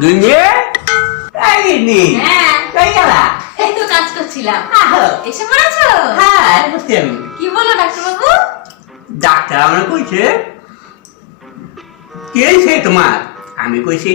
গুঞ্জে এই গিন্নি হ্যাঁ কই গেলা? এই তো কাজ করছিলাম। এসে পড়েছো? হ্যাঁ বুঝছি আমি। কি বলো ডাক্তার বাবু? ডাক্তার আমার কইছে কি হয়েছে তোমার? আমি কইছি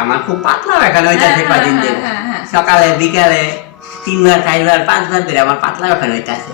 আমার খুব পাতলা ব্যথা হইতাছে কদিন ধরে। সকালে বিকালে 3বার 4বার 5বার ধরে আমার পাতলা ব্যথা হইতাছে।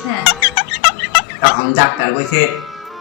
তখন ডাক্তার কইছে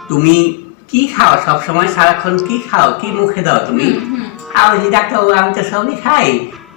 তুমি কি খাও সব সময় সারাক্ষণ কি খাও কি মুখে দাও তুমি? আমি ডাক্তার আমি তো সবই খাই,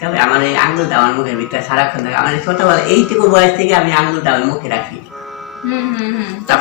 তবে আমার এই আঙুলটা আমার মুখের ভিতরে সারাক্ষণ থাকে। আমার ছোটবেলা এইটুকু বয়স থেকে আমি আঙুলটা আমার মুখে রাখি।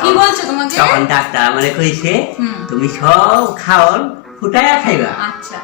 কি বলছো তোমাকে? তখন ডাক্তার আমার কইছে তুমি সব খাওয়ার ফুটায়া খাইবা। আচ্ছা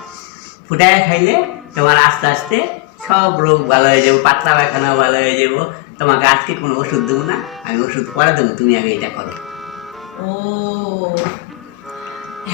ফুটায়া খাইলে তোমার আস্তে আস্তে সব রোগ ভালো হয়ে যাবো, পাতলা পায়খানা ভালো হয়ে যাবো। তোমাকে আজকে কোনো ওষুধ দেবো না, আমি ওষুধ পরে দেবো, তুমি আগে এটা করো। ও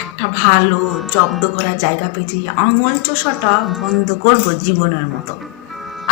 একটা ভালো জব্দ করার জায়গা পেয়েছি, আঙুল চোষাটা বন্ধ করব জীবনের মতো।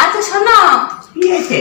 আচ্ছা শোনো, কি আছে?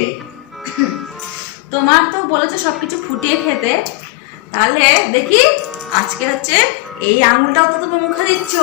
তোমার তো বলেছো সবকিছু ফুটিয়ে খেতে, তাহলে দেখি আজকে হচ্ছে এই আঙুলটাও তো তুমি মুখে দিচ্ছ,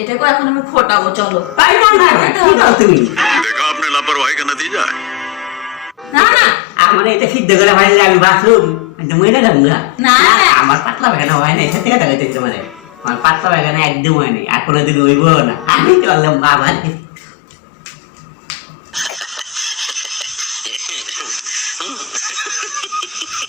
এটাকেও এখন আমি ফোটাবো, চলো। তাই না না কি দাও তুমি? देखा आपने लापरवाही का नतीजा है। না না আমার এটা সিদ্ধ করে ভাইলে আমি বাথরুম মহিলা যাবো না। না, না। আমার পাতলা পায়খানা হয় না, এসে থেকে দেখাইতে তোমার আমার পাতলা পায়খানা একদম হয় নাই, আর কোনোদিন হইব না। আমি চললাম বাবা।